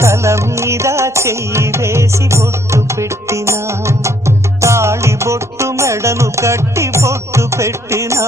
తల మీద చెయ్యి వేసి బొట్టు పెట్టినా, తాళి బొట్టు మెడను కట్టి బొట్టు పెట్టినా,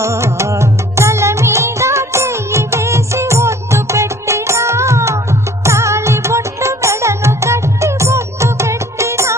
తల మీద చెయ్యి వేసి బొట్టు పెట్టినా, తాళి బొట్టు మెడను కట్టి బొట్టు పెట్టినా,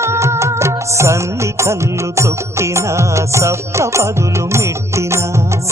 సన్ని కళ్ళు తొక్కినా సప్త పదులు మెట్టినా,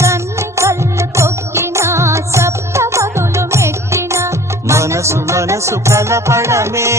సన్ని కళ్ళు తొక్కినా సప్త పదులు మెట్టినా, మనసు మనసు కలపడమే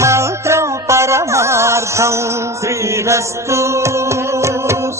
మంత్రం పరమార్థం. శ్రీరస్తు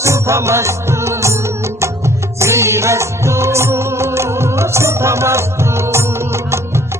శుభమస్తు, శ్రీరస్తు శుభమస్తు.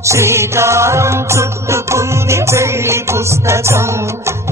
శ్రీకారం చుట్టుకుంది పెళ్లి పుస్తకం,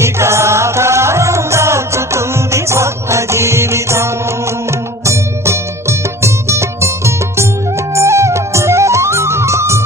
ఇక ఆకారం దాచుతుంది కొత్త జీవితం.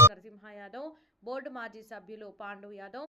నరసింహ యాదవ్, బోర్డు మాజీ సభ్యులు పాండు యాదవ్.